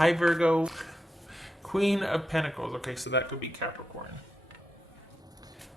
Hi Virgo. Queen of Pentacles. Okay, so that could be Capricorn.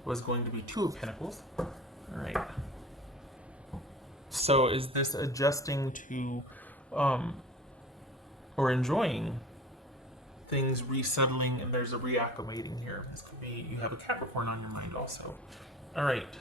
Was going to be Two of Pentacles. All right. So is this adjusting to or enjoying things resettling, and there's a reacclimating here? This could be you have a Capricorn on your mind also. All right.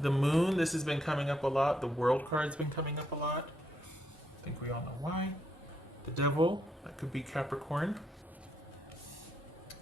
The Moon, this has been coming up a lot. The World card's been coming up a lot. I think we all know why. The Devil, that could be Capricorn.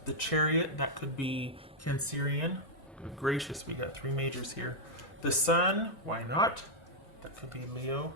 The Chariot, that could be Cancerian. Good gracious, we got three majors here. The Sun, why not? That could be Leo.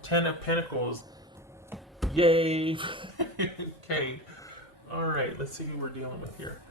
Ten of Pentacles. Yay! Okay. Alright, let's see who we're dealing with here.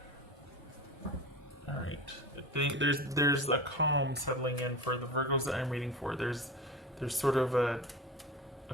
Alright. There's a calm settling in for the Virgos that I'm reading for. There's sort of a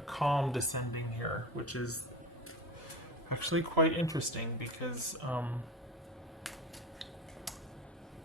calm descending here, which is actually quite interesting because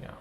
yeah.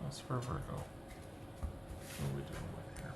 That's for Virgo. What are we dealing with here?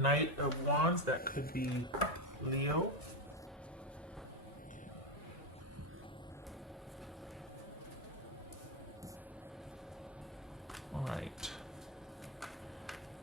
Knight of Wands, that could be Leo. Alright.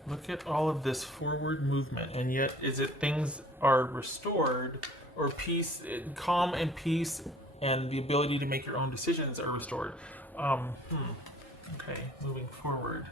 Look at all of this forward movement, and yet is it things are restored, or peace, calm and peace, and the ability to make your own decisions are restored. Okay, moving forward.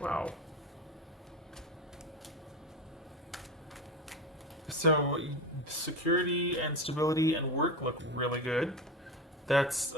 Wow. So security and stability and work look really good. That's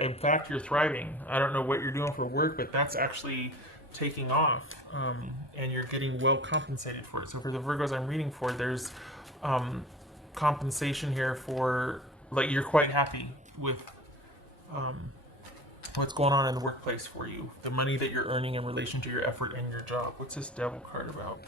in fact, you're thriving. I don't know what you're doing for work, but that's actually taking off, and you're getting well compensated for it. So for the Virgos I'm reading for, there's compensation here for, like, you're quite happy with what's going on in the workplace for you. The money that you're earning in relation to your effort and your job. What's this Devil card about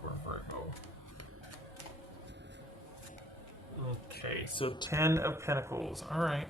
for Virgo? Okay, so 10 of Pentacles. All right.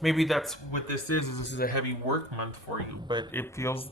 Maybe that's what this is this is a heavy work month for you, but it feels,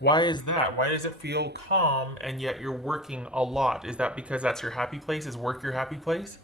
why is that? Why does it feel calm and yet you're working a lot? Is that because that's your happy place? Is work your happy place?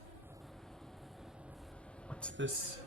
What's this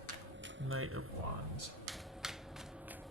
Knight of Wands?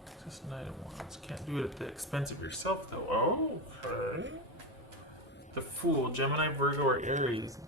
What's this Knight of Wands? Can't do it at the expense of yourself though. Oh, okay. The Fool, Gemini, Virgo, or Aries.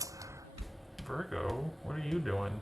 Virgo, what are you doing?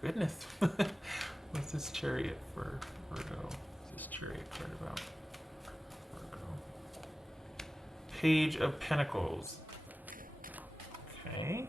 Goodness. What's this Chariot for Virgo? What's this Chariot card about Virgo? Page of Pentacles. Okay.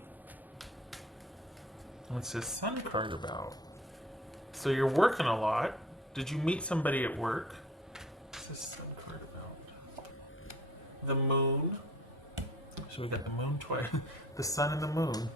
What's this Sun card about? So you're working a lot. Did you meet somebody at work? What's this Sun card about? The Moon. So we got the Moon twice. The Sun and the Moon.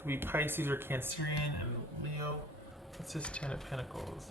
Could be Pisces or Cancerian and Leo. What's this Ten of Pentacles?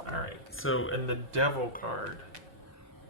Alright, so, and the Devil card.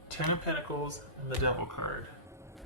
Ten of Pentacles and the Devil card.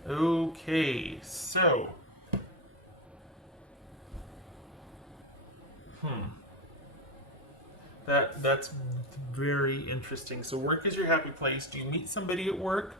Okay, so. That's very interesting. So work is your happy place. Do you meet somebody at work?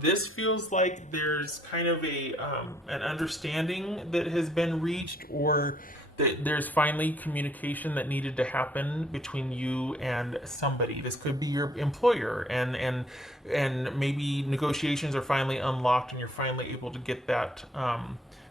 This feels like there's kind of an understanding that has been reached, or that there's finally communication that needed to happen between you and somebody. This could be your employer, and maybe negotiations are finally unlocked, and you're finally able to get that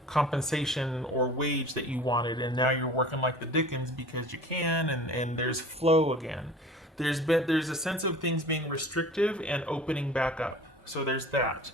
compensation or wage that you wanted, and now you're working like the Dickens because you can, and there's flow again. There's a sense of things being restrictive and opening back up. So there's that.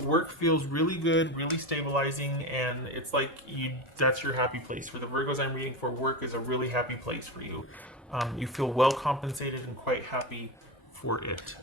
Work feels really good, really stabilizing, and it's like that's your happy place. For the Virgos I'm reading for, work is a really happy place for you. You feel well compensated and quite happy for it.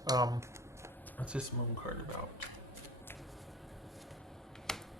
What's this Moon card about?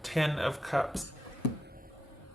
Ten of Cups.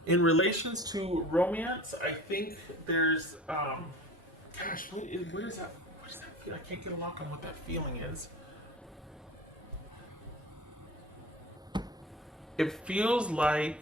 In relations to romance, I think there's gosh, where is that? What does that feel? I can't get a lock on what that feeling is. It feels like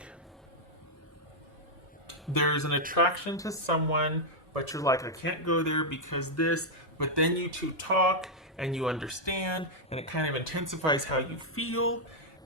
there's an attraction to someone, but you're like, I can't go there because this, but then you two talk and you understand, and it kind of intensifies how you feel.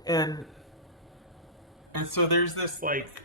And so there's this like,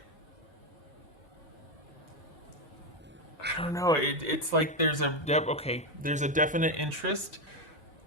I don't know, it's like there's a okay, there's a definite interest,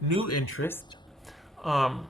new interest. Um,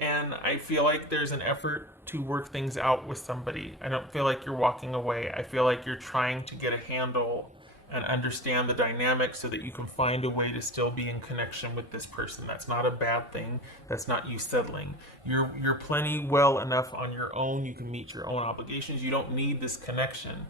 and I feel like there's an effort to work things out with somebody. I don't feel like you're walking away. I feel like you're trying to get a handle and understand the dynamic so that you can find a way to still be in connection with this person. That's not a bad thing. That's not you settling. You're plenty well enough on your own. You can meet your own obligations. You don't need this connection.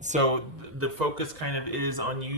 So the focus kind of is on you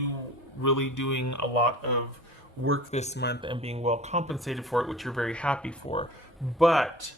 really doing a lot of work this month and being well compensated for it, which you're very happy for. But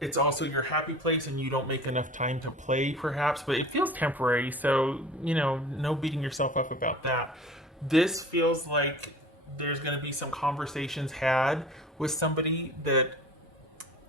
it's also your happy place, and you don't make enough time to play, perhaps. But it feels temporary, so no beating yourself up about that. This feels like there's going to be some conversations had with somebody that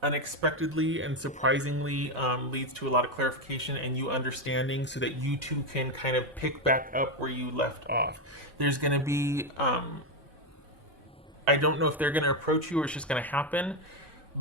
unexpectedly and surprisingly leads to a lot of clarification and you understanding, so that you two can kind of pick back up where you left off. There's going to be I don't know if they're going to approach you or it's just going to happen,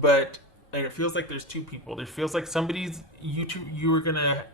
but and it feels like there's two people. It feels like you are going to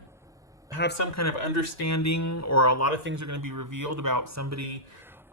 have some kind of understanding, or a lot of things are going to be revealed about somebody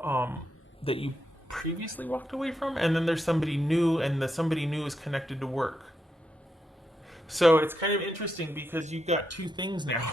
that you previously walked away from, and then there's somebody new, and the somebody new is connected to work. So it's kind of interesting because you've got two things now.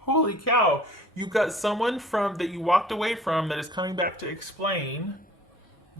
Holy cow. You've got someone that you walked away from that is coming back to explain,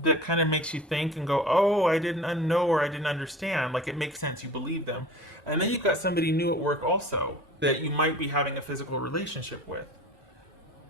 that kind of makes you think and go, oh, I didn't know, or I didn't understand. Like, it makes sense. You believe them. And then you've got somebody new at work also that you might be having a physical relationship with.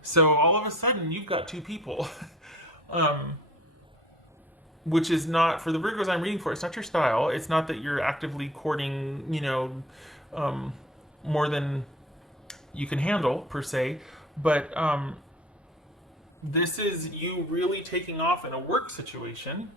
So all of a sudden, you've got two people. Which is not, for the Virgos I'm reading for, it's not your style. It's not that you're actively courting, more than you can handle, per se. But this is you really taking off in a work situation.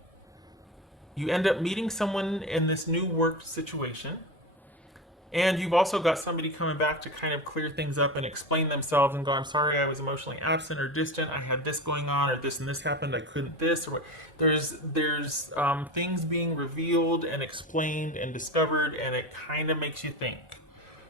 You end up meeting someone in this new work situation. And you've also got somebody coming back to kind of clear things up and explain themselves and go, I'm sorry I was emotionally absent or distant. I had this going on, or this and this happened. I couldn't this, or what. There's things being revealed and explained and discovered, and it kind of makes you think.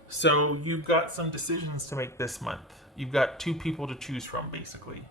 So you've got some decisions to make this month. You've got two people to choose from, basically.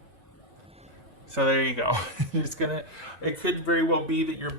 So there you go. It could very well be that you're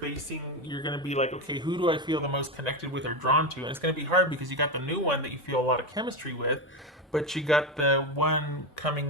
going to be like, okay, who do I feel the most connected with or drawn to? And it's going to be hard because you got the new one that you feel a lot of chemistry with, but you got the one coming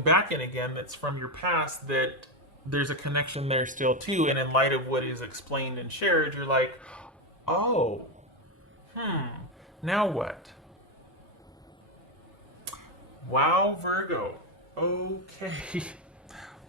back in again, that's from your past, that there's a connection there still too. And in light of what is explained and shared, you're like, oh, now what? Wow, Virgo. Okay.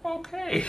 Okay.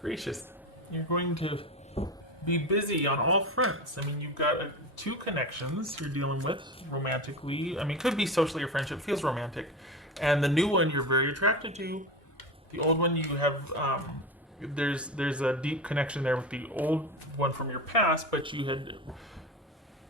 Gracious. You're going to be busy on all fronts. I mean, you've got two connections you're dealing with romantically. I mean, it could be socially or friendship. Feels romantic. And the new one you're very attracted to. The old one you have, there's a deep connection there with the old one from your past, but you had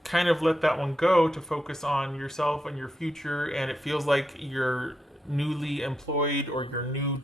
kind of let that one go to focus on yourself and your future, and it feels like you're newly employed, or your new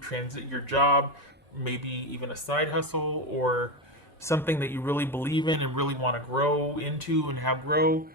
your job, maybe even a side hustle or something that you really believe in and really want to grow into and have grow,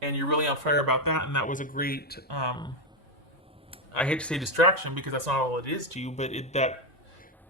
and you're really on fire about that. And that was a great I hate to say distraction because that's not all it is to you, but that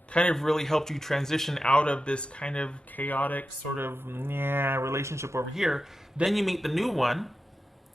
kind of really helped you transition out of this kind of chaotic sort of relationship over here. Then you meet the new one,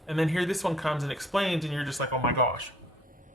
and then here this one comes and explains, and you're just like, oh my gosh.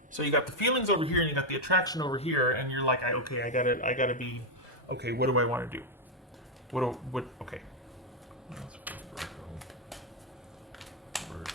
So you got the feelings over here, and you got the attraction over here, and you're like, I gotta be, okay, what do I want to do? Okay. Virgo.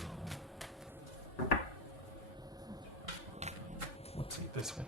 Let's see, this way.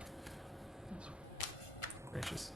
Gracious.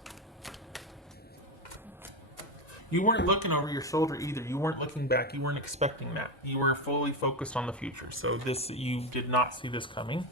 You weren't looking over your shoulder either. You weren't looking back. You weren't expecting that. You were fully focused on the future. So you did not see this coming.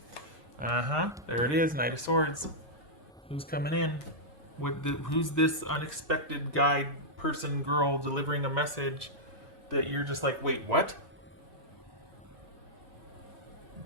There it is, Knight of Swords. Who's coming in? Who's this unexpected guide, person, girl, delivering a message that you're just like, wait, what?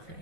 Okay.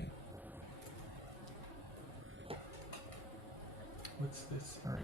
What's this? All right.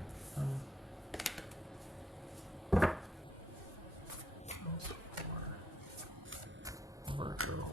Virgo.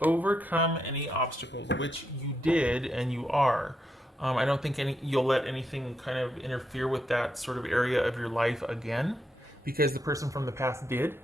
Overcome any obstacles, which you did and you are. I don't think you'll let anything kind of interfere with that sort of area of your life again, because the person from the past did.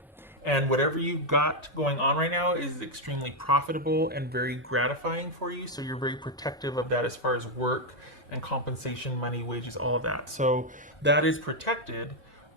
And whatever you got going on right now is extremely profitable and very gratifying for you. So you're very protective of that as far as work and compensation, money, wages, all of that. So that is protected,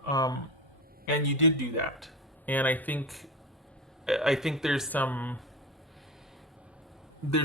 and you did do that. And I think there's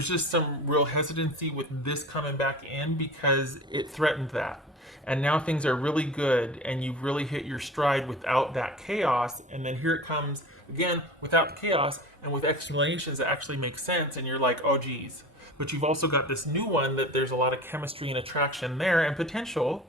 just some real hesitancy with this coming back in because it threatened that. And now things are really good and you've really hit your stride without that chaos. And then here it comes again without the chaos and with explanations that actually make sense. And you're like, oh, geez. But you've also got this new one that there's a lot of chemistry and attraction there and potential.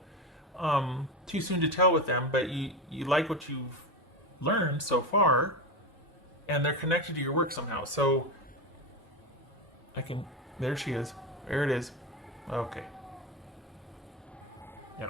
Too soon to tell with them, but you like what you've learned so far and they're connected to your work somehow. So there she is. There it is. Okay. Yeah.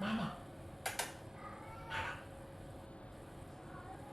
Mama.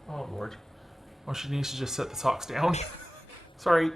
Oh, Lord. Well, she needs to just set the socks down. Sorry.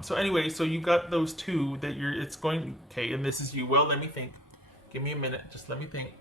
So anyway, so you got those two that it's going, okay, and this is you. Well, let me think. Give me a minute. Just let me think.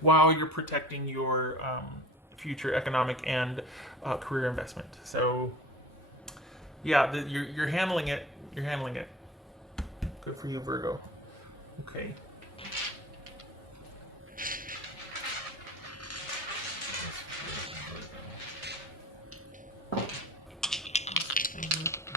While you're protecting your future economic and career investment. So, yeah, you're handling it. You're handling it. Good for you, Virgo. Okay.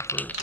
Virgo.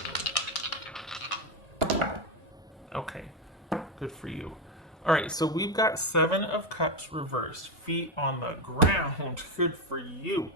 Okay. Good for you. All right, so we've got 7 of Cups reversed, feet on the ground. Good for you.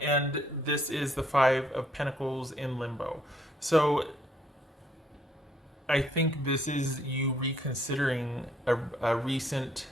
And this is the 5 of Pentacles in limbo. So I think this is you reconsidering a recent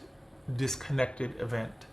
disconnected event.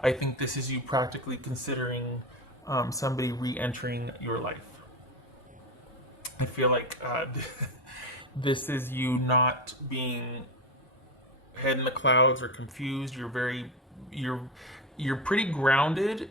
I think this is you practically considering somebody re-entering your life. I feel like this is you not being head in the clouds or confused. You're pretty grounded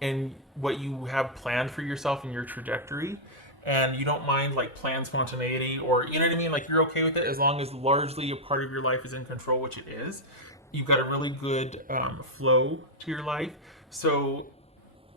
in what you have planned for yourself and your trajectory, and you don't mind like planned spontaneity, or you know what I mean, like you're okay with it as long as largely a part of your life is in control, which it is. You've got a really good flow to your life. So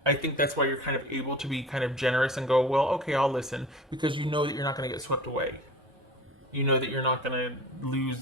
I think that's why you're kind of able to be kind of generous and go, well, okay, I'll listen, because you know that you're not going to get swept away. You know that you're not going to lose,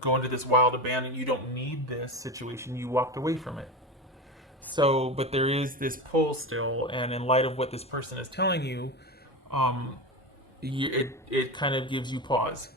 go into this wild abandon. You don't need this situation. You walked away from it. So, but there is this pull still, and in light of what this person is telling you, it kind of gives you pause.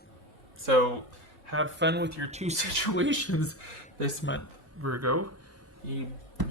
So, have fun with your 2 situations this month, Virgo.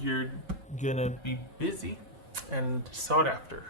You're gonna be busy and sought after.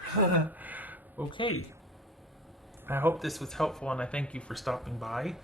Okay. I hope this was helpful, and I thank you for stopping by.